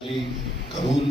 कबूल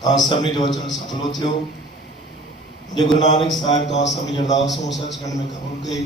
तव्हां सभिनी जो अचणु सफलो थियो। मुंहिंजे गुरु नानक साहिब तव्हां सभिनी जी अरदासूं सचखंड में क़बूल कई।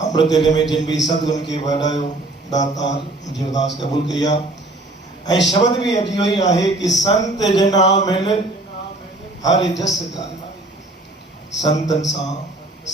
अमृत वेले में जिन भी सतगुरनि खे वॾायो दातार मुंहिंजी अरदास क़बूल कई आहे। ऐं शब्द भी अॼु इहो ई आहे कि संत जे नाम मिल हर जस गाए। संतनि सां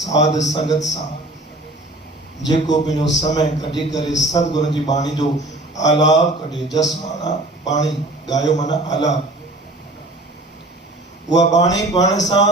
साध संगत सां जेको पंहिंजो समय कढी करे सतगुरनि जी बाणी जो आलाप कढे, जस माना बाणी, गायो माना आलाप, उहा बाणी पढ़ण सां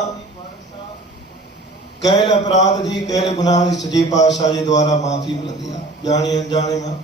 कयल अपराध जी कयल गुनाह जी सॼे पातशाह जे द्वारा माफ़ी मिलंदी आहे। ॼाणे अनजाणे में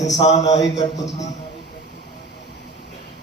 इंसान आहे कठपुतली।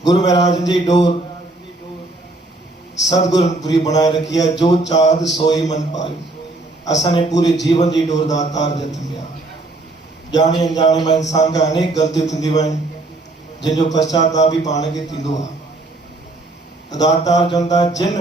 गुरु महाराज जी डोर सतगुरु पूरी बनाए रखी है। जो चाहत सोई मन पाए। असांजे पूरे जीवन जी डोर दातार जे हथ में आहे। जाने अनजाने में इंसान का अनेक गलतियां थींदियूं आहिनि जिन जो पश्चाताप भी पाण खे थींदो आहे। दातार चवंदा जिन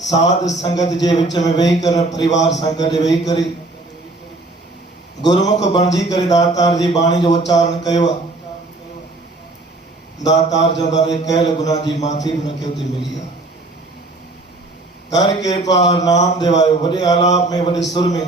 साध संगत जे विच में वेही करे परिवार सां गॾु वेही करे गुरुमुख बणजी करे दातार जी बाणी जो उच्चारण कयो आहे। दातार चवंदा कयल गुनाह जी माफ़ी हुनखे उते मिली आहे। कर कृपा नाम देवायो। वॾे आलाप में वॾे सुर में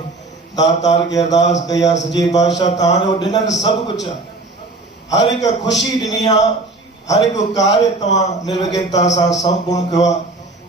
दातार के अरदास कई आहे। सॼे पातशाह तव्हांजो ॾिनल सभु कुझु आहे। हर हिकु ख़ुशी ॾिनी आहे। हर हिकु कार्य तव्हां निर्विघ्नता सां संपूर्ण कयो आहे।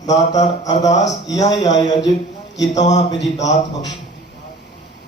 दातार अरदास इहा ई आहे अॼु कि तव्हां पंहिंजी दात बख़्शो,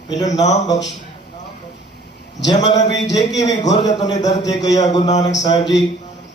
पंहिंजो नाम बख़्शो। जंहिंमहिल बि जेकी बि घुर्ज तुंहिंजे दर ते कई आहे गुरु नानक साहिब जी,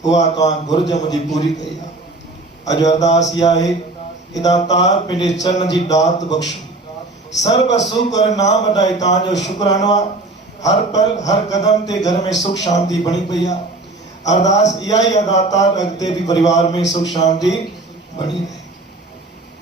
उहा तव्हां घुर्ज मुंहिंजी पूरी कई आहे। अॼु अरदास इहा आहे कि दातार पंहिंजे चरण जी दात बख़्शो। सर्व सुख और नाम वधाए तव्हांजो शुक्रानो आहे। हर पल हर कदम ते घर में सुख शांति बणी पई आहे। अरदास इहा ई आहे दातार अॻिते भी परिवार में सुख शांति बणी रहे।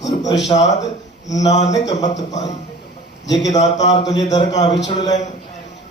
गुरु प्रसाद नानक मत पाई। जेके दातार तुंहिंजे दर खां विछड़ियल आहिनि,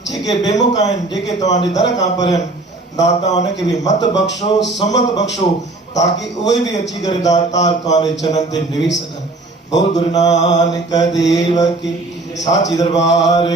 जेके बेमुख आहिनि, जेके तव्हांजे दर खां परे आहिनि, दाता उनखे भी मत बख़्शो, सुमत बख़्शो, ताकि उहे भी अची करे दातार तव्हांजे चरणनि ते निवी सघनि। बोल गुरु नानक देव की। साची दरबार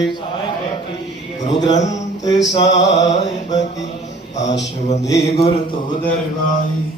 गुरु ग्रंथ साहिब की। आश वंदे गुरु तो दरबारी।